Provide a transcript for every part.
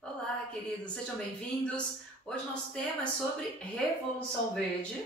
Olá, queridos, sejam bem-vindos. Hoje nosso tema é sobre Revolução Verde.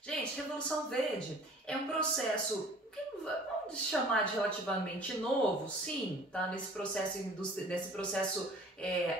Gente, Revolução Verde é um processo que vamos chamar de relativamente novo, sim, tá? Nesse processo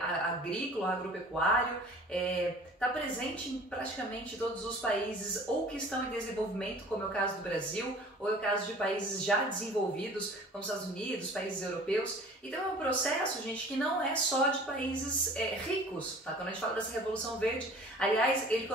agrícola, agropecuário, está presente em praticamente todos os países ou que estão em desenvolvimento, como é o caso do Brasil, ou é o caso de países já desenvolvidos, como os Estados Unidos, países europeus. Então é um processo, gente, que não é só de países ricos, tá? Quando a gente fala dessa Revolução Verde, aliás, ele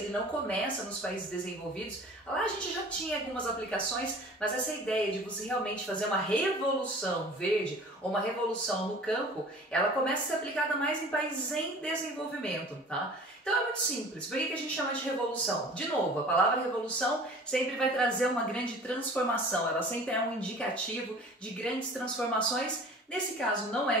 não começa nos países desenvolvidos. Lá a gente já tinha algumas aplicações, mas essa ideia de você realmente fazer uma revolução verde ou uma revolução no campo, ela começa a ser aplicada mais em países em desenvolvimento, tá? Então é muito simples. Por que a gente chama de revolução? De novo, a palavra revolução sempre vai trazer uma grande transformação, ela sempre é um indicativo de grandes transformações. Nesse caso não é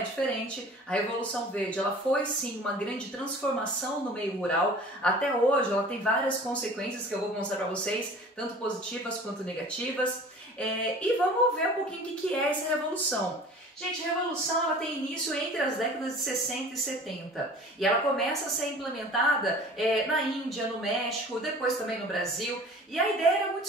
diferente, a Revolução Verde ela foi sim uma grande transformação no meio rural, até hoje ela tem várias consequências que eu vou mostrar para vocês, tanto positivas quanto negativas, e vamos ver um pouquinho o que é essa revolução. Gente, a revolução ela tem início entre as décadas de 60 e 70 e ela começa a ser implementada na Índia, no México, depois também no Brasil, e a ideia era muito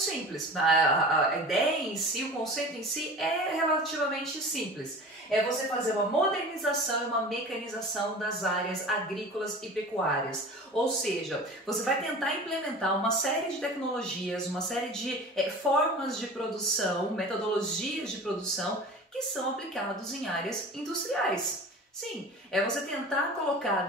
simples, a ideia em si, o conceito em si é relativamente simples. É você fazer uma modernização e uma mecanização das áreas agrícolas e pecuárias. Ou seja, você vai tentar implementar uma série de tecnologias, uma série de formas de produção, metodologias de produção que são aplicados em áreas industriais. Sim, é você tentar colocar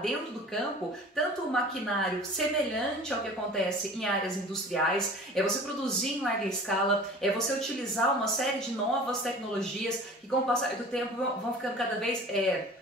dentro do campo tanto um maquinário semelhante ao que acontece em áreas industriais, é você produzir em larga escala, é você utilizar uma série de novas tecnologias que com o passar do tempo vão ficando cada vez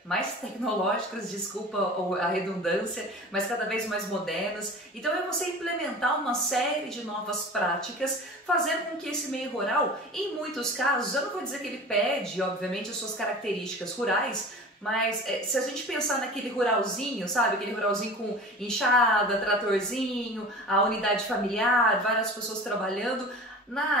mais tecnológicas, desculpa a redundância, mas cada vez mais modernas. Então é você implementar uma série de novas práticas, fazendo com que esse meio rural, em muitos casos, eu não vou dizer que ele perde, obviamente, as suas características rurais, mas se a gente pensar naquele ruralzinho, sabe? Aquele ruralzinho com enxada, tratorzinho, a unidade familiar, várias pessoas trabalhando. Na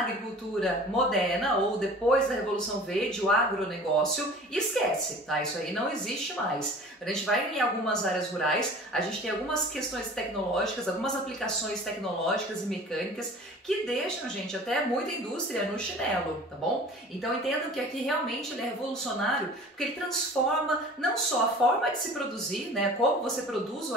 agricultura moderna ou depois da Revolução Verde, o agronegócio, esquece, tá? Isso aí não existe mais. Quando a gente vai em algumas áreas rurais, a gente tem algumas questões tecnológicas, algumas aplicações tecnológicas e mecânicas que deixam, gente, até muita indústria no chinelo, tá bom? Então entendam que aqui realmente ele é revolucionário, porque ele transforma não só a forma de se produzir, né, como você produz o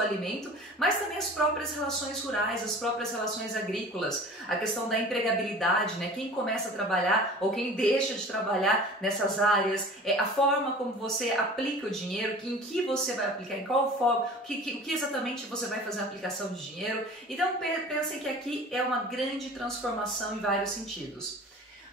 alimento, mas também as próprias relações rurais, as próprias relações agrícolas, a questão da empregabilidade, né, quem começa a trabalhar ou quem deixa de trabalhar nessas áreas, a forma como você aplica o dinheiro, em que você vai aplicar, em qual forma, o que exatamente você vai fazer a aplicação de dinheiro. Então pensem que aqui é uma grande transformação em vários sentidos.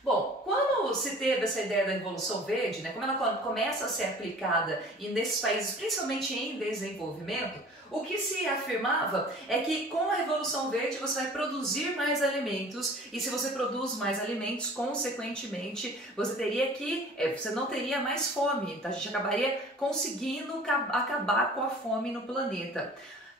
Bom, quando se teve essa ideia da Revolução Verde, né, como ela começa a ser aplicada nesses países, principalmente em desenvolvimento, o que se afirmava é que com a Revolução Verde você vai produzir mais alimentos e se você produz mais alimentos, consequentemente, você não teria mais fome, tá? A gente acabaria conseguindo acabar com a fome no planeta.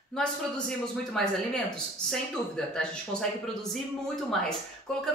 Nós produzimos muito mais alimentos? Sem dúvida, tá? A gente consegue produzir muito mais.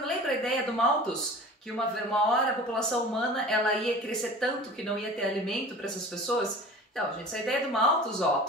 Lembra a ideia do Malthus? Que uma hora a população humana ela ia crescer tanto que não ia ter alimento para essas pessoas? Então, gente, essa ideia do Malthus, ó,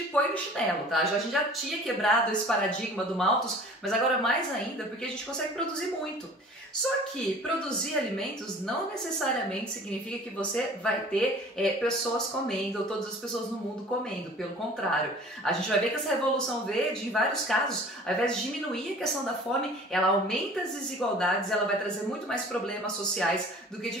põe no chinelo, tá? A gente já tinha quebrado esse paradigma do Malthus, mas agora mais ainda porque a gente consegue produzir muito. Só que produzir alimentos não necessariamente significa que você vai ter pessoas comendo ou todas as pessoas no mundo comendo, pelo contrário. A gente vai ver que essa Revolução Verde, em vários casos, ao invés de diminuir a questão da fome, ela aumenta as desigualdades, ela vai trazer muito mais problemas sociais do que de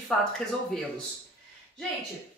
fato resolvê-los. Gente,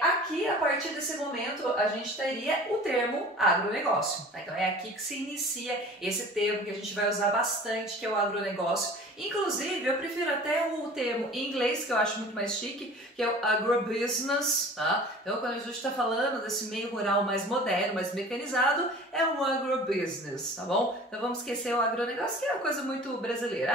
aqui a partir desse momento a gente teria o termo agronegócio. Tá? Então é aqui que se inicia esse termo que a gente vai usar bastante, que é o agronegócio. Inclusive, eu prefiro até o termo em inglês, que eu acho muito mais chique, que é o agrobusiness. Tá? Então quando a gente está falando desse meio rural mais moderno, mais mecanizado, é o agrobusiness, tá bom? Então vamos esquecer o agronegócio, que é uma coisa muito brasileira.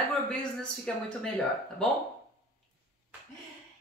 Agrobusiness fica muito melhor, tá bom?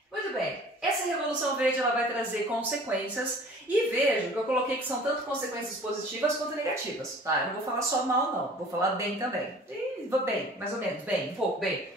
Muito bem. essa Revolução Verde ela vai trazer consequências e vejo que eu coloquei que são tanto consequências positivas quanto negativas, tá? Eu não vou falar só mal não, vou falar bem também. E vou bem, mais ou menos, bem, um pouco, bem.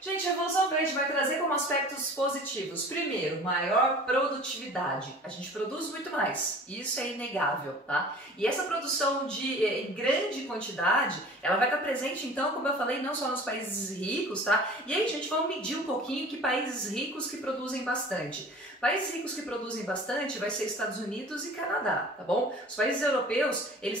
Gente, a Revolução Verde vai trazer como aspectos positivos. Primeiro, maior produtividade. A gente produz muito mais, isso é inegável, tá? E essa produção em grande quantidade, ela vai estar presente, então, como eu falei, não só nos países ricos, tá? E aí, gente, vamos medir um pouquinho que países ricos que produzem bastante. Países ricos que produzem bastante vai ser Estados Unidos e Canadá, tá bom? Os países europeus, eles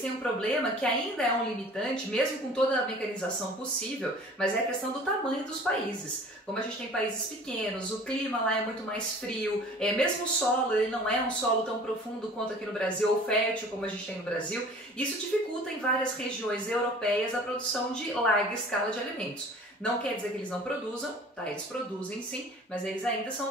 têm um problema que ainda é um limitante, mesmo com toda a mecanização possível, mas é a questão do tamanho dos países. Como a gente tem países pequenos, o clima lá é muito mais frio, mesmo o solo, ele não é um solo tão profundo quanto aqui no Brasil, ou fértil como a gente tem no Brasil, isso dificulta em várias regiões europeias a produção de larga escala de alimentos. Não quer dizer que eles não produzam, tá? Eles produzem sim, mas eles ainda são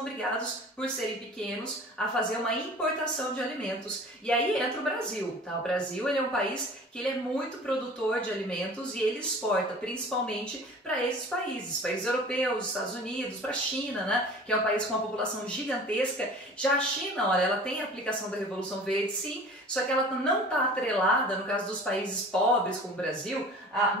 obrigados, por serem pequenos, a fazer uma importação de alimentos. E aí entra o Brasil, tá? O Brasil ele é um país que ele é muito produtor de alimentos e ele exporta principalmente para esses países europeus, Estados Unidos, para a China, né? Que é um país com uma população gigantesca. Já a China, olha, ela tem a aplicação da Revolução Verde, sim, só que ela não está atrelada, no caso dos países pobres como o Brasil, a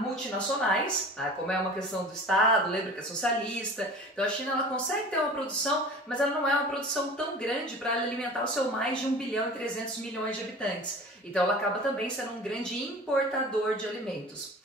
multinacionais, tá? Como é uma questão do Estado, lembra que é socialista. Então a China ela consegue ter uma produção, mas ela não é uma produção tão grande para alimentar o seu mais de 1 bilhão e 300 milhões de habitantes. Então ela acaba também sendo um grande importador de alimentos.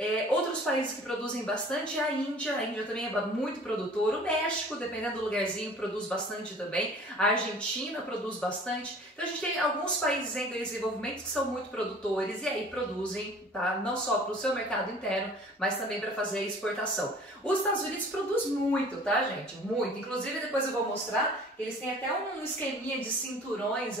Outros países que produzem bastante é a Índia também é muito produtor, o México, dependendo do lugarzinho, produz bastante também, a Argentina produz bastante, então a gente tem alguns países em desenvolvimento que são muito produtores e aí produzem, tá? Não só para o seu mercado interno, mas também para fazer a exportação. Os Estados Unidos produz muito, tá, gente? Muito, inclusive depois eu vou mostrar, eles têm até um esqueminha de cinturões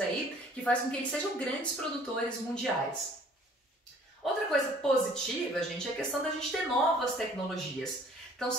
aí, que faz com que eles sejam grandes produtores mundiais. Outra coisa positiva, gente, é a questão da gente ter novas tecnologias. Então,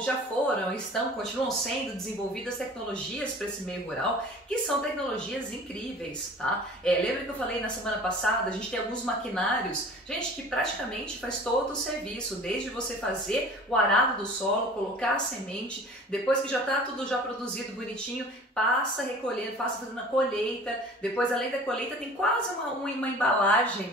já foram, continuam sendo desenvolvidas tecnologias para esse meio rural, que são tecnologias incríveis, tá? Lembra que eu falei na semana passada, a gente tem alguns maquinários, gente, que praticamente faz todo o serviço, desde você fazer o arado do solo, colocar a semente, depois que já está tudo já produzido bonitinho, passa recolhendo, passa fazendo a colheita, depois além da colheita tem quase uma embalagem,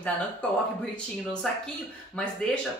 tá? Não que coloque bonitinho no saquinho, mas deixa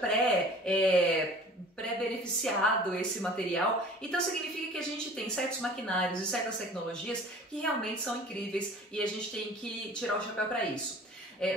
pré-beneficiado esse material, então significa que a gente tem certos maquinários e certas tecnologias que realmente são incríveis e a gente tem que tirar o chapéu para isso.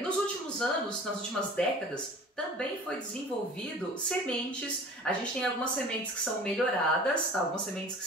Nos últimos anos, nas últimas décadas, também foi desenvolvido sementes, a gente tem algumas sementes que são melhoradas, tá? Algumas sementes que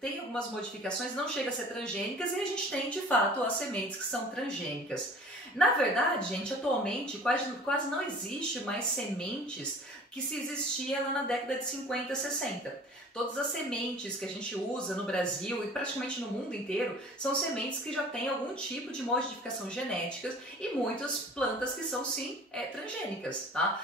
tem algumas modificações, não chega a ser transgênicas e a gente tem de fato as sementes que são transgênicas. Na verdade, gente, atualmente quase não existe mais sementes que se existia lá na década de 50, 60. Todas as sementes que a gente usa no Brasil e praticamente no mundo inteiro são sementes que já têm algum tipo de modificação genética e muitas plantas que são sim transgênicas, tá?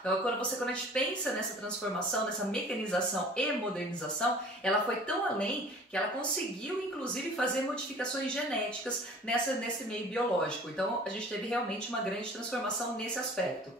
Então quando a gente pensa nessa transformação, nessa mecanização e modernização, ela foi tão além que ela conseguiu inclusive fazer modificações genéticas nesse meio biológico. Então a gente teve realmente uma grande transformação nesse aspecto.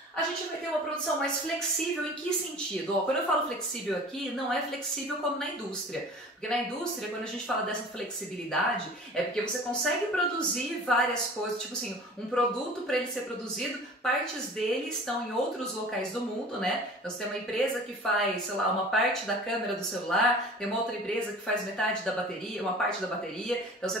A gente vai ter uma produção mais flexível em que sentido? Quando eu falo flexível aqui, não é flexível como na indústria. Porque na indústria, quando a gente fala dessa flexibilidade, é porque você consegue produzir várias coisas, tipo assim, um produto para ele ser produzido, partes dele estão em outros locais do mundo, né? Então você tem uma empresa que faz, sei lá, uma parte da câmera do celular, tem uma outra empresa que faz metade da bateria, uma parte da bateria. Então você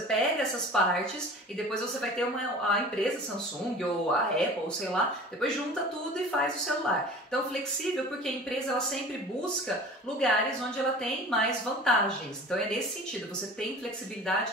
pega essas partes e depois você vai ter a empresa Samsung ou a Apple, ou sei lá, depois junta tudo e faz o celular. Então flexível porque a empresa ela sempre busca lugares onde ela tem mais vantagens. Então é nesse sentido, você tem flexibilidade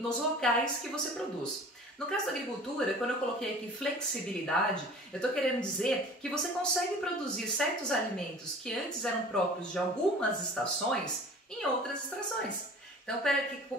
nos locais que você produz. No caso da agricultura, quando eu coloquei aqui flexibilidade, eu estou querendo dizer que você consegue produzir certos alimentos que antes eram próprios de algumas estações em outras estações. Então,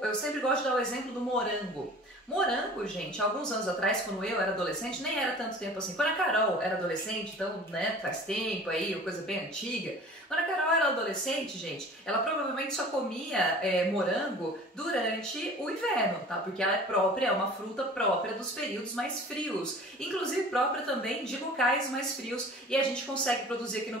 eu sempre gosto de dar o exemplo do morango. Morango, gente, alguns anos atrás, quando eu era adolescente, nem era tanto tempo assim. Quando a Carol era adolescente, então, né, faz tempo aí, coisa bem antiga. Quando a Carol era adolescente, gente, ela provavelmente só comia morango durante o inverno, tá? Porque ela é uma fruta própria dos períodos mais frios. Inclusive própria também de locais mais frios. E a gente consegue produzir aqui no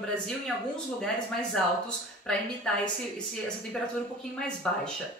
Brasil em alguns lugares mais altos para imitar essa temperatura um pouquinho mais baixa.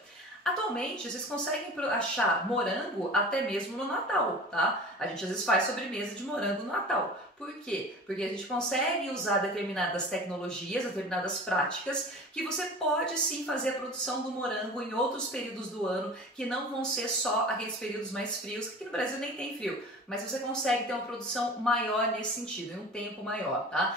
Atualmente, vocês conseguem achar morango até mesmo no Natal, tá? A gente às vezes faz sobremesa de morango no Natal. Por quê? Porque a gente consegue usar determinadas tecnologias, determinadas práticas, que você pode sim fazer a produção do morango em outros períodos do ano, que não vão ser só aqueles períodos mais frios, que aqui no Brasil nem tem frio, mas você consegue ter uma produção maior nesse sentido, em um tempo maior, tá?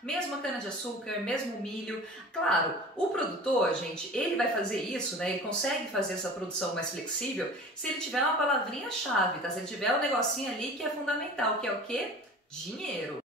Mesmo a cana-de-açúcar, mesmo o milho. Claro, o produtor, gente, ele vai fazer isso, né? Ele consegue fazer essa produção mais flexível se ele tiver uma palavrinha-chave, tá? Se ele tiver um negocinho ali que é fundamental, que é o quê? Dinheiro,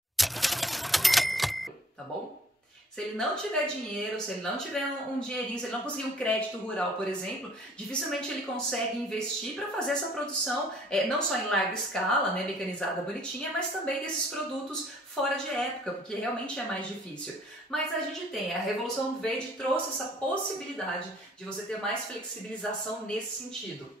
tá bom? Se ele não tiver dinheiro, se ele não tiver um dinheirinho, se ele não conseguir um crédito rural, por exemplo, dificilmente ele consegue investir para fazer essa produção, não só em larga escala, né, mecanizada, bonitinha, mas também desses produtos fora de época, porque realmente é mais difícil. Mas a gente tem, a Revolução Verde trouxe essa possibilidade de você ter mais flexibilização nesse sentido.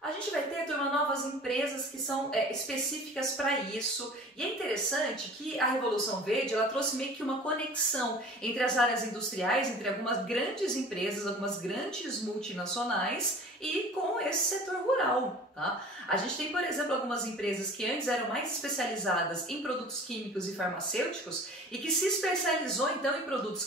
A gente vai ter, turma, novas empresas que são específicas para isso. E é interessante que a Revolução Verde, ela trouxe meio que uma conexão entre as áreas industriais, entre algumas grandes empresas, algumas grandes multinacionais e com esse setor rural, tá? A gente tem, por exemplo, algumas empresas que antes eram mais especializadas em produtos químicos e farmacêuticos e que se especializou então em produtos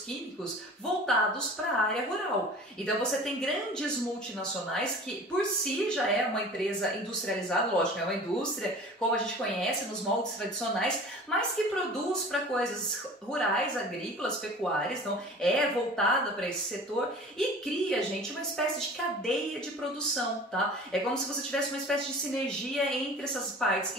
químicos voltados para a área rural. Então você tem grandes multinacionais que por si já é uma empresa industrializada, lógico, é uma indústria como a gente conhece nos moldes tradicionais, mas que produz para coisas rurais, agrícolas, pecuárias, então é voltada para esse setor e cria, gente, uma espécie de cadeia de produção, tá? É como se você tivesse uma espécie de sinergia entre essas partes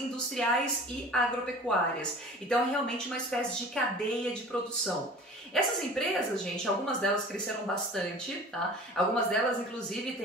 industriais e agropecuárias. Então é realmente uma espécie de cadeia de produção. Essas empresas, gente, algumas delas cresceram bastante, tá? Algumas delas, inclusive,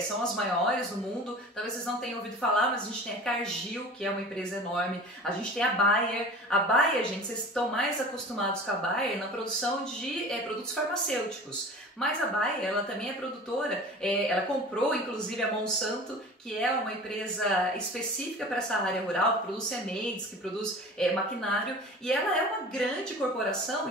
são as maiores do mundo. Talvez vocês não tenham ouvido falar, mas a gente tem a Cargill, que é uma empresa enorme. A gente tem a Bayer. A Bayer, gente, vocês estão mais acostumados com a Bayer na produção de produtos farmacêuticos. Mas a Bayer, ela também é produtora, ela comprou inclusive a Monsanto, que é uma empresa específica para essa área rural, que produz sementes, que produz maquinário, e ela é uma grande corporação,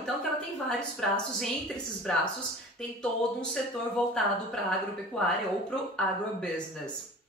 então que ela tem vários braços, e entre esses braços tem todo um setor voltado para a agropecuária ou para o agrobusiness.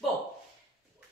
Bom,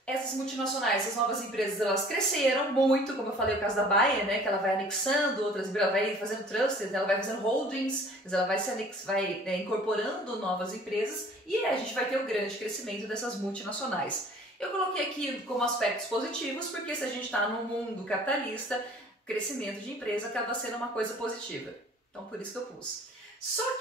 essas multinacionais, essas novas empresas, elas cresceram muito, como eu falei, o caso da Bayer, né, que ela vai anexando outras empresas, ela vai fazendo trusted, ela vai fazendo holdings, ela vai incorporando novas empresas e a gente vai ter o grande crescimento dessas multinacionais. Eu coloquei aqui como aspectos positivos, porque se a gente está num mundo capitalista, crescimento de empresa acaba sendo uma coisa positiva. Então, por isso que eu pus. Só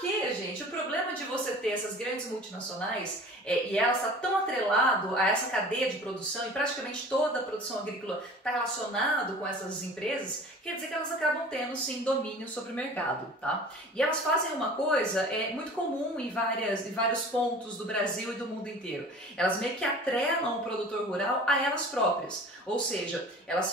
que, gente, o problema de você ter essas grandes multinacionais e elas estão tão atrelado a essa cadeia de produção e praticamente toda a produção agrícola está relacionado com essas empresas, quer dizer que elas acabam tendo sim domínio sobre o mercado, tá? E elas fazem uma coisa muito comum em vários pontos do Brasil e do mundo inteiro. Elas meio que atrelam o produtor rural a elas próprias, ou seja, elas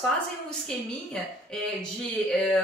fazem um esqueminha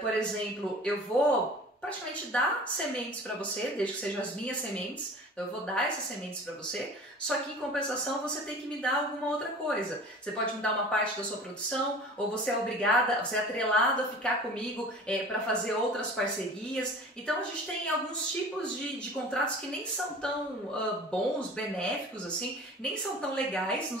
por exemplo, eu vou praticamente dar sementes para você, desde que sejam as minhas sementes, então eu vou dar essas sementes para você, só que em compensação você tem que me dar alguma outra coisa. Você pode me dar uma parte da sua produção, ou você é obrigada, você é atrelado a ficar comigo para fazer outras parcerias. Então a gente tem alguns tipos de contratos que nem são tão bons, benéficos assim, nem são tão legais no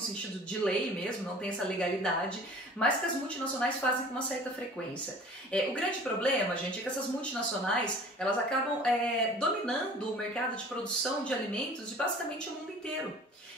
sentido de lei mesmo, não tem essa legalidade, mas que as multinacionais fazem com uma certa frequência. O grande problema, gente, é que essas multinacionais, elas acabam dominando o mercado de produção de alimentos de basicamente o mundo inteiro.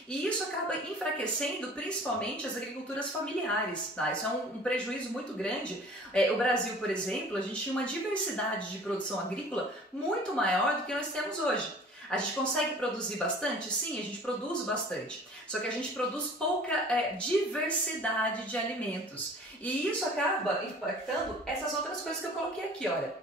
E isso acaba enfraquecendo principalmente as agriculturas familiares, tá? Isso é um prejuízo muito grande. O Brasil, por exemplo, a gente tinha uma diversidade de produção agrícola muito maior do que nós temos hoje. A gente consegue produzir bastante? Sim, a gente produz bastante. Só que a gente produz pouca diversidade de alimentos. E isso acaba impactando essas outras coisas que eu coloquei aqui, olha.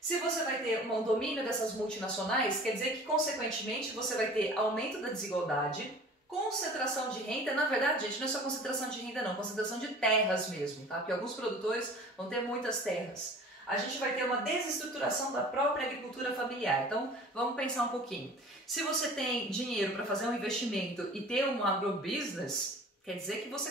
Se você vai ter um domínio dessas multinacionais, quer dizer que, consequentemente, você vai ter aumento da desigualdade, concentração de renda. Na verdade, gente, não é só concentração de renda não, concentração de terras mesmo, tá? Porque alguns produtores vão ter muitas terras. A gente vai ter uma desestruturação da própria agricultura familiar. Então, vamos pensar um pouquinho. Se você tem dinheiro para fazer um investimento e ter um agrobusiness, quer dizer que você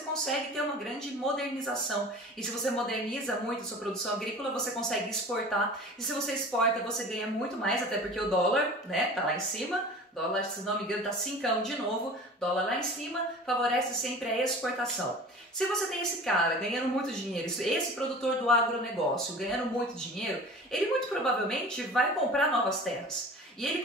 consegue ter uma grande modernização. E se você moderniza muito a sua produção agrícola, você consegue exportar. E se você exporta, você ganha muito mais, até porque o dólar, né, tá lá em cima, dólar, se não me engano, está 5 de novo, dólar lá em cima, favorece sempre a exportação. Se você tem esse cara ganhando muito dinheiro, esse produtor do agronegócio ganhando muito dinheiro, ele muito provavelmente vai comprar novas terras. E ele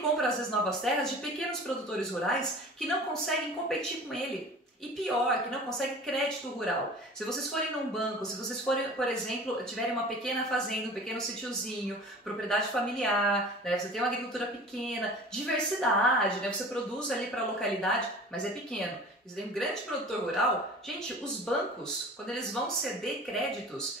compra às vezes novas terras de pequenos produtores rurais que não conseguem competir com ele. E pior, que não consegue crédito rural. Se vocês forem num banco, se vocês forem, por exemplo, tiverem uma pequena fazenda, um pequeno sítiozinho, propriedade familiar, né? Você tem uma agricultura pequena, diversidade, né? Você produz ali para a localidade, mas é pequeno. Você tem um grande produtor rural, gente, os bancos, quando eles vão ceder créditos,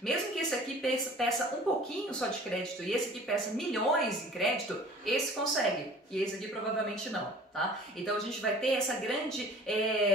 mesmo que esse aqui peça um pouquinho só de crédito e esse aqui peça milhões em crédito, esse consegue e esse aqui provavelmente não, tá? Então a gente vai ter essa grande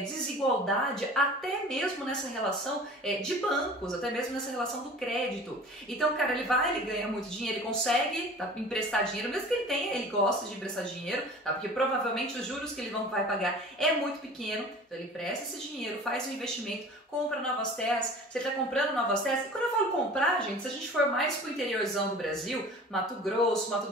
desigualdade até mesmo nessa relação de bancos, até mesmo nessa relação do crédito. Então, cara, ele ganha muito dinheiro, ele consegue emprestar dinheiro, mesmo que ele tenha, ele gosta de emprestar dinheiro, tá? Porque provavelmente os juros que ele vai pagar é muito pequeno, então ele empresta esse dinheiro, faz um investimento, compra novas terras, você está comprando novas terras. E quando eu falo comprar, gente, se a gente for mais para o interiorzão do Brasil, Mato Grosso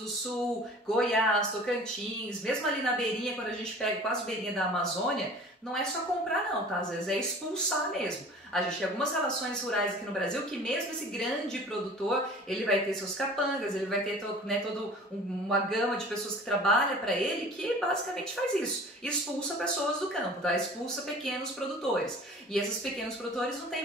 do Sul, Goiás, Tocantins, mesmo ali na beirinha, quando a gente pega quase beirinha da Amazônia, não é só comprar não, tá? Às vezes é expulsar mesmo. A gente tem algumas relações rurais aqui no Brasil que mesmo esse grande produtor, ele vai ter seus capangas, ele vai ter toda uma gama de pessoas que trabalham para ele que basicamente faz isso. Expulsa pessoas do campo, tá? Expulsa pequenos produtores. E esses pequenos produtores não tem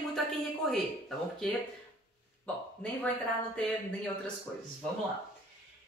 muito a quem recorrer, tá bom? Porque, bom, nem vou entrar no termo em outras coisas. Vamos lá.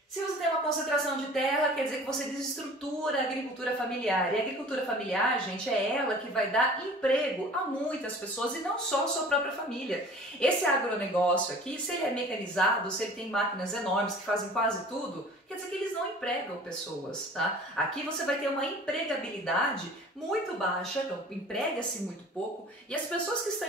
Se você tem uma concentração de terra, quer dizer que você desestrutura a agricultura familiar. E a agricultura familiar, gente, é ela que vai dar emprego a muitas pessoas e não só a sua própria família. Esse agronegócio aqui, se ele é mecanizado, se ele tem máquinas enormes que fazem quase tudo, quer dizer que eles não empregam pessoas, tá? Aqui você vai ter uma empregabilidade muito baixa, então emprega-se muito pouco, e as pessoas que estão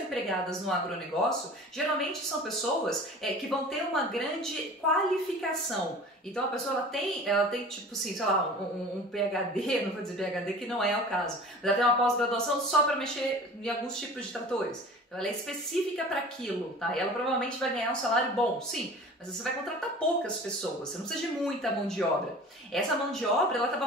empregadas no agronegócio, geralmente são pessoas que vão ter uma grande qualificação. Então a pessoa ela tem tipo assim, sei lá, um PhD, não vou dizer PhD que não é o caso, mas ela tem uma pós-graduação só para mexer em alguns tipos de tratores. Então ela é específica para aquilo, tá? E ela provavelmente vai ganhar um salário bom, sim, mas você vai contratar poucas pessoas, você não precisa de muita mão de obra. Essa mão de obra, ela estava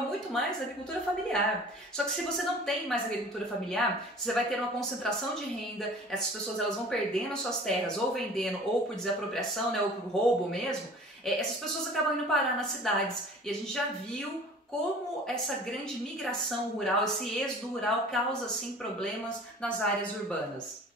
muito mais na agricultura familiar. Só que se você não tem mais agricultura familiar, você vai ter uma concentração de renda, essas pessoas elas vão perdendo as suas terras, ou vendendo, ou por desapropriação, né, ou por roubo mesmo. Essas pessoas acabam indo parar nas cidades. E a gente já viu como essa grande migração rural, esse êxodo rural causa, sim, problemas nas áreas urbanas.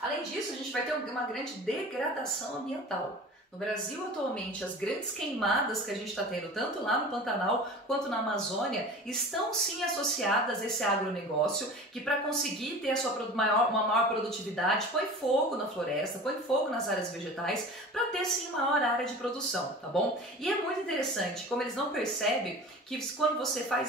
Além disso, a gente vai ter uma grande degradação ambiental. No Brasil, atualmente, as grandes queimadas que a gente está tendo, tanto lá no Pantanal quanto na Amazônia, estão sim associadas a esse agronegócio, que para conseguir ter uma maior produtividade, põe fogo na floresta, põe fogo nas áreas vegetais, para ter sim maior área de produção, tá bom? E é muito interessante, como eles não percebem que quando você faz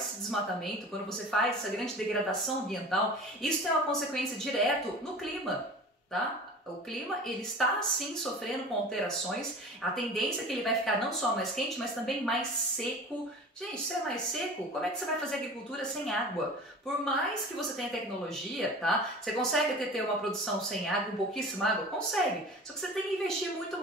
esse desmatamento, quando você faz essa grande degradação ambiental, isso tem uma consequência direta no clima, tá? O clima, ele está sim sofrendo com alterações, a tendência é que ele vai ficar não só mais quente, mas também mais seco. Gente, se é mais seco, como é que você vai fazer agricultura sem água? Por mais que você tenha tecnologia, tá? Você consegue ter uma produção sem água, com pouquíssima água? Consegue, só que você tem que investir muito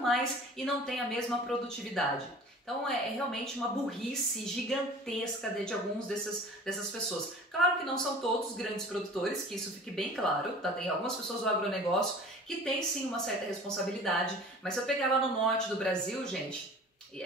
mais e não tem a mesma produtividade. Então é realmente uma burrice gigantesca de alguns dessas pessoas. Claro que não são todos grandes produtores, que isso fique bem claro, tá? Tem algumas pessoas do agronegócio que têm sim uma certa responsabilidade, mas se eu pegar lá no norte do Brasil, gente,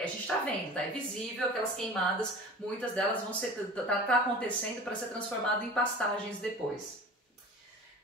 a gente tá vendo, tá? É visível aquelas queimadas, muitas delas vão ser, tá acontecendo para ser transformado em pastagens depois.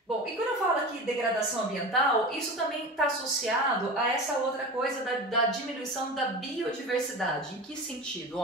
Bom, e quando eu falo aqui de degradação ambiental, isso também está associado a essa outra coisa da diminuição da biodiversidade. Em que sentido?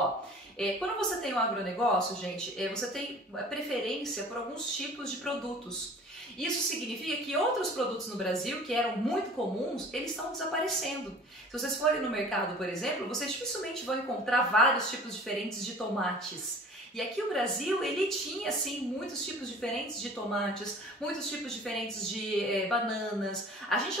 Quando você tem um agronegócio, gente, você tem preferência por alguns tipos de produtos. Isso significa que outros produtos no Brasil, que eram muito comuns, eles estão desaparecendo. Se vocês forem no mercado, por exemplo, vocês dificilmente vão encontrar vários tipos diferentes de tomates. E aqui o Brasil, ele tinha, sim, muitos tipos diferentes de tomates, muitos tipos diferentes de bananas. A gente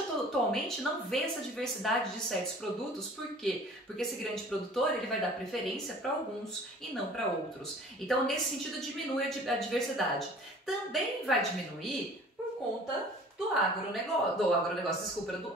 atualmente não vê essa diversidade de certos produtos, por quê? Porque esse grande produtor, ele vai dar preferência para alguns e não para outros. Então, nesse sentido, diminui a diversidade. Também vai diminuir por conta do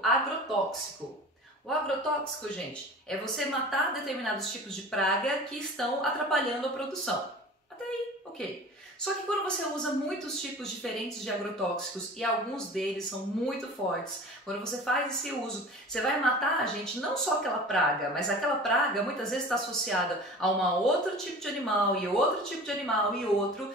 agrotóxico. O agrotóxico, gente, é você matar determinados tipos de praga que estão atrapalhando a produção. Até aí, ok. Só que quando você usa muitos tipos diferentes de agrotóxicos e alguns deles são muito fortes, quando você faz esse uso, você vai matar, gente, não só aquela praga, mas aquela praga muitas vezes está associada a um outro tipo de animal e outro tipo de animal e outro,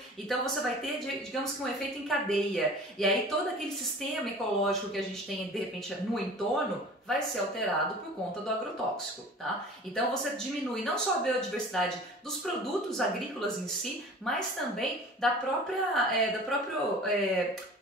então você vai ter, digamos que um efeito em cadeia. E aí todo aquele sistema ecológico que a gente tem de repente no entorno vai ser alterado por conta do agrotóxico, tá? Então você diminui não só a biodiversidade dos produtos agrícolas em si, mas também do próprio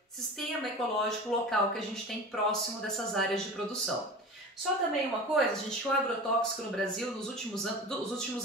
sistema ecológico local que a gente tem próximo dessas áreas de produção. Só também uma coisa, gente, que o agrotóxico no Brasil nos últimos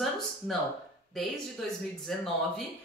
anos, não. Desde 2019,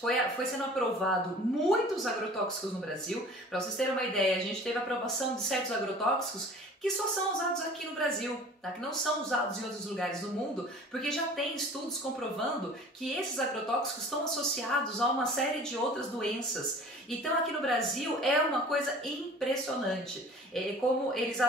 foi sendo aprovado muitos agrotóxicos no Brasil. Para vocês terem uma ideia, a gente teve aprovação de certos agrotóxicos que só são usados aqui no Brasil, tá? Que não são usados em outros lugares do mundo, porque já tem estudos comprovando que esses agrotóxicos estão associados a uma série de outras doenças. Então aqui no Brasil é uma coisa impressionante, como eles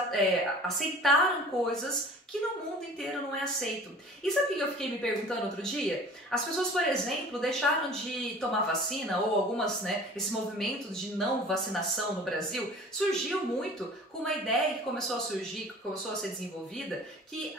aceitaram coisas que no mundo inteiro não é aceito. E sabe o que eu fiquei me perguntando outro dia? As pessoas, por exemplo, deixaram de tomar vacina, ou algumas, esse movimento de não vacinação no Brasil surgiu muito com uma ideia que começou a surgir, que começou a ser desenvolvida, que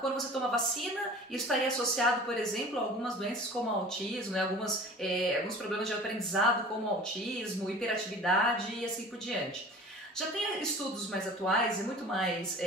quando você toma vacina, isso estaria associado, por exemplo, a algumas doenças como autismo, alguns problemas de aprendizado como autismo, hiperatividade e assim por diante. Já tem estudos mais atuais e muito mais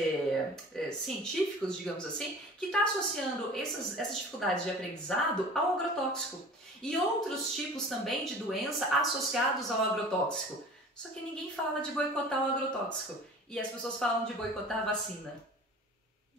científicos, digamos assim, que está associando essas dificuldades de aprendizado ao agrotóxico e outros tipos também de doença associados ao agrotóxico. Só que ninguém fala de boicotar o agrotóxico e as pessoas falam de boicotar a vacina.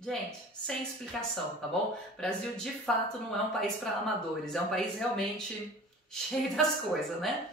Gente, sem explicação, tá bom? O Brasil de fato não é um país para amadores, é um país realmente cheio das coisas, né?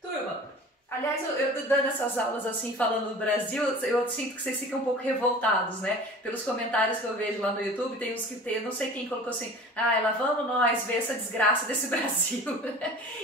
Turma, aliás, eu dando essas aulas assim, falando do Brasil, eu sinto que vocês ficam um pouco revoltados, né? Pelos comentários que eu vejo lá no YouTube, tem uns que não sei quem colocou assim, lá vamos nós ver essa desgraça desse Brasil.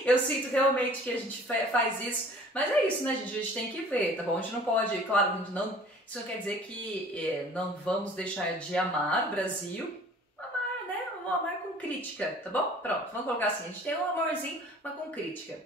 Eu sinto realmente que a gente faz isso, mas é isso, né, gente? A gente tem que ver, tá bom? A gente não pode, claro, isso não quer dizer que não vamos deixar de amar o Brasil, amar, né? Vamos amar com crítica, tá bom? Pronto, vamos colocar assim, a gente tem um amorzinho, mas com crítica.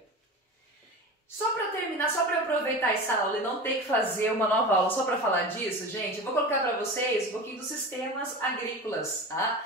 Só para terminar, só para eu aproveitar essa aula e não ter que fazer uma nova aula só para falar disso, gente, eu vou colocar para vocês um pouquinho dos sistemas agrícolas, tá?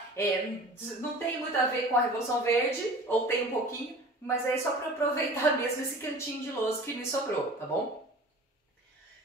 Não tem muito a ver com a Revolução Verde, ou tem um pouquinho, mas é só para aproveitar mesmo esse cantinho de lousa que me sobrou, tá bom?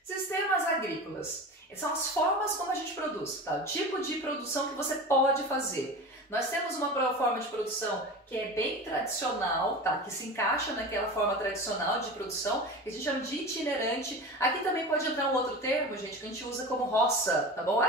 Sistemas agrícolas são as formas como a gente produz, tá? O tipo de produção que você pode fazer. Nós temos uma forma de produção que é bem tradicional, tá? Que se encaixa naquela forma tradicional de produção, que a gente chama de itinerante. Aqui também pode entrar um outro termo, gente, que a gente usa como roça, tá bom?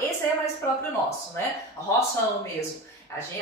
Esse é mais próprio nosso, né? A roça mesmo.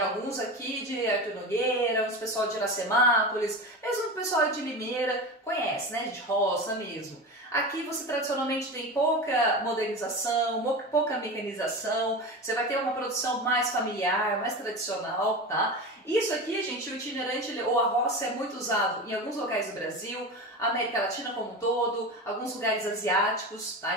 Alguns aqui de Artur Nogueira, uns pessoal de Iracemápolis, mesmo o pessoal de Limeira conhece, né? De roça mesmo. Aqui você tradicionalmente tem pouca modernização, pouca mecanização, você vai ter uma produção mais familiar, mais tradicional, tá? Isso aqui, gente, o itinerante ou a roça é muito usado em alguns locais do Brasil, América Latina como um todo, alguns lugares asiáticos, tá?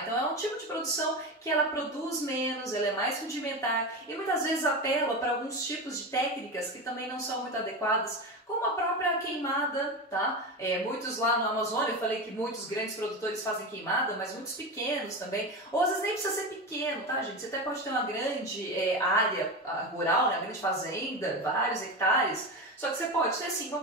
Então é um tipo de produção que ela produz menos, ela é mais rudimentar e muitas vezes apela para alguns tipos de técnicas que também não são muito adequadas, como a própria queimada, tá? Muitos lá no Amazônia, eu falei que muitos grandes produtores fazem queimada, mas muitos pequenos também, ou às vezes nem precisa ser pequeno, tá, gente? Você até pode ter uma grande área rural, né? Uma grande fazenda, vários hectares, só que você pode ter sim uma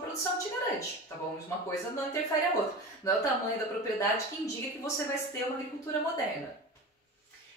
produção itinerante, tá bom? Uma coisa não interfere a outra. Não é o tamanho da propriedade que indica que você vai ter uma agricultura moderna.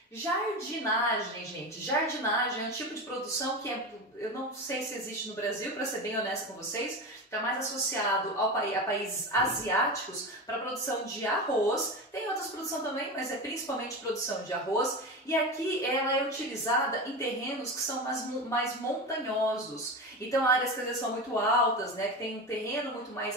Jardinagem, gente. Jardinagem é um tipo de produção que eu não sei se existe no Brasil, para ser bem honesta com vocês, está mais associado a países asiáticos para a produção de arroz. Tem outras produções também, mas é principalmente produção de arroz. E aqui ela é utilizada em terrenos que são mais montanhosos. Então, áreas que às vezes são muito altas, né, que tem um terreno muito mais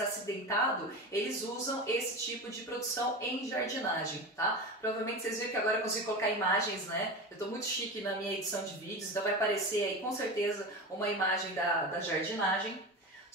acidentado, eles usam esse tipo de produção em jardinagem, tá? Provavelmente vocês viram que agora eu consigo colocar imagens, né? Eu tô muito chique na minha edição de vídeos, então vai aparecer aí com certeza uma imagem da jardinagem.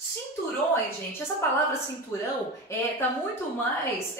Cinturões, gente, essa palavra cinturão tá muito mais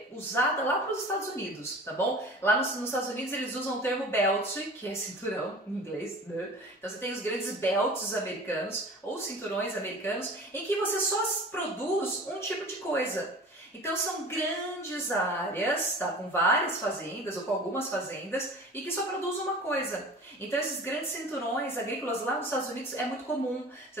usada lá para os Estados Unidos, tá bom? Lá nos Estados Unidos eles usam o termo belt, que é cinturão em inglês, né? Então você tem os grandes belts americanos, ou cinturões americanos, em que você só produz um tipo de coisa. Então são grandes áreas, tá, com várias fazendas ou com algumas fazendas e que só produzem uma coisa. Então esses grandes cinturões agrícolas lá nos Estados Unidos é muito comum. Você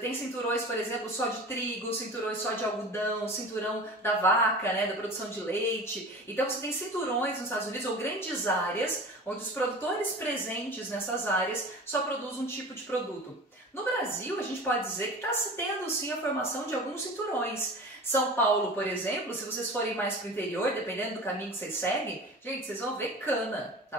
tem cinturões, por exemplo, só de trigo, cinturões só de algodão, cinturão da vaca, né, da produção de leite. Então você tem cinturões nos Estados Unidos ou grandes áreas onde os produtores presentes nessas áreas só produzem um tipo de produto. No Brasil a gente pode dizer que está se tendo sim a formação de alguns cinturões. São Paulo, por exemplo, se vocês forem mais para o interior, dependendo do caminho que vocês seguem, gente, vocês vão ver cana, tá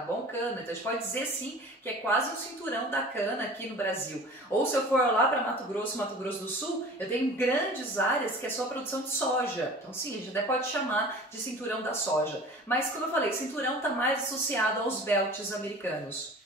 bom? Cana. Então a gente pode dizer sim que é quase um cinturão da cana aqui no Brasil. Ou se eu for lá para Mato Grosso do Sul, eu tenho grandes áreas que é só produção de soja. Então sim, a gente até pode chamar de cinturão da soja. Mas como eu falei, cinturão está mais associado aos belts americanos.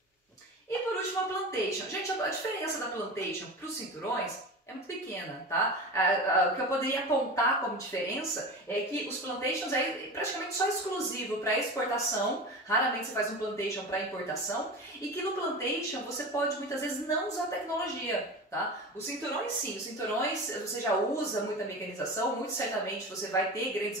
E por último a plantation. Gente, a diferença da plantation para os cinturões é muito pequena, tá? O que eu poderia apontar como diferença é que os plantations é praticamente só exclusivo para exportação, raramente você faz um plantation para importação, e que no plantation você pode muitas vezes não usar tecnologia, tá? Os cinturões sim, os cinturões você já usa muita mecanização, muito certamente você vai ter grandes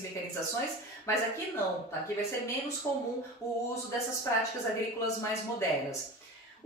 mecanizações, mas aqui não, tá? Aqui vai ser menos comum o uso dessas práticas agrícolas mais modernas.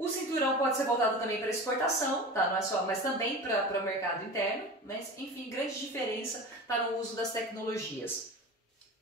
O cinturão pode ser voltado também para exportação, tá? Não é só, mas também para o mercado interno, mas enfim, grande diferença está no uso das tecnologias.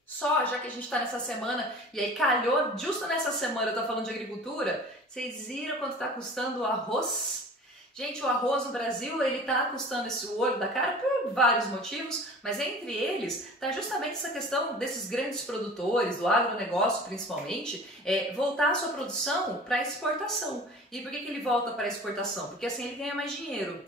Só, já que a gente está nessa semana, e aí calhou, justo nessa semana eu estou falando de agricultura, vocês viram quanto está custando o arroz? Gente, o arroz no Brasil, ele está custando o olho da cara por vários motivos, mas entre eles está justamente essa questão desses grandes produtores, do agronegócio principalmente, voltar a sua produção para exportação. E por que ele volta para a exportação? Porque assim ele ganha mais dinheiro,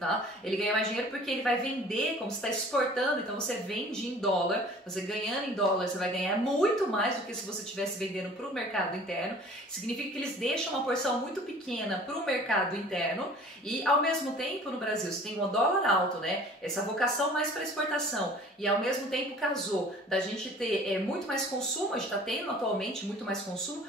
tá? Ele ganha mais dinheiro porque ele vai vender, como você está exportando, então você vende em dólar, você ganhando em dólar, você vai ganhar muito mais do que se você estivesse vendendo para o mercado interno. Significa que eles deixam uma porção muito pequena para o mercado interno e ao mesmo tempo no Brasil você tem um dólar alto, né? Essa vocação mais para exportação e ao mesmo tempo casou da gente ter muito mais consumo, a gente está tendo atualmente muito mais consumo.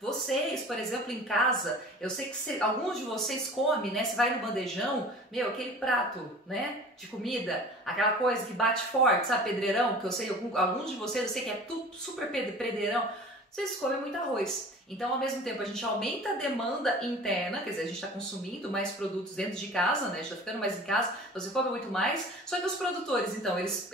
Vocês, por exemplo, em casa, eu sei que alguns de vocês comem, né? Você vai no bandejão, meu, aquele prato, né? De comida, aquela coisa que bate forte, sabe? Pedreirão, que eu sei, alguns de vocês, eu sei que é tudo super pedreirão. Vocês comem muito arroz. Então, ao mesmo tempo, a gente aumenta a demanda interna, quer dizer, a gente está consumindo mais produtos dentro de casa, né? A gente está ficando mais em casa, você come muito mais. Só que os produtores, então, eles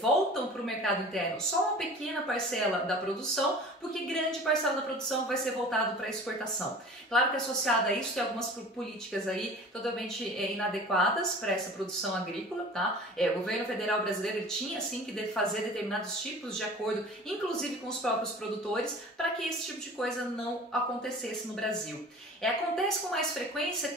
voltam para o mercado interno só uma pequena parcela da produção, porque grande parcela da produção vai ser voltado para a exportação. Claro que associado a isso tem algumas políticas aí totalmente inadequadas para essa produção agrícola, tá? O governo federal brasileiro ele tinha sim que fazer determinados tipos de acordo, inclusive com os próprios produtores, para que esse tipo de coisa não acontecesse no Brasil. Acontece com mais frequência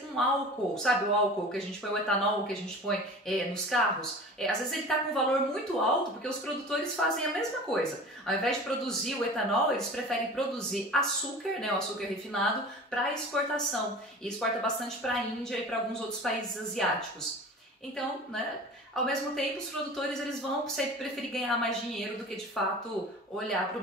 com álcool, sabe o álcool que a gente põe, o etanol que a gente põe nos carros? Às vezes ele está com um valor muito alto porque os produtores fazem a mesma coisa. Ao invés de produzir o etanol, eles preferem produzir açúcar, né, o açúcar refinado, para exportação. E exporta bastante para a Índia e para alguns outros países asiáticos. Então, né, ao mesmo tempo, os produtores eles vão sempre preferir ganhar mais dinheiro do que, de fato, olhar para o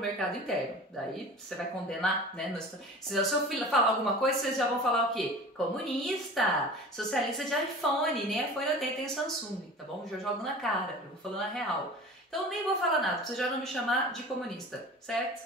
mercado interno. Daí, você vai condenar, né? Se o seu filho falar alguma coisa, vocês já vão falar o quê? Comunista, socialista de iPhone, nem iPhone eu tenho Samsung, tá bom? Eu jogo na cara, eu vou falando a real. Então, nem vou falar nada, pra vocês já não me chamar de comunista, certo?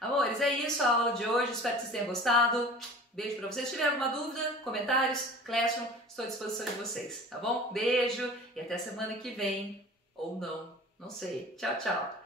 Amores, é isso a aula de hoje, espero que vocês tenham gostado. Beijo pra vocês. Se tiver alguma dúvida, comentários, Classroom, estou à disposição de vocês, tá bom? Beijo e até semana que vem. Ou não, não sei. Tchau, tchau.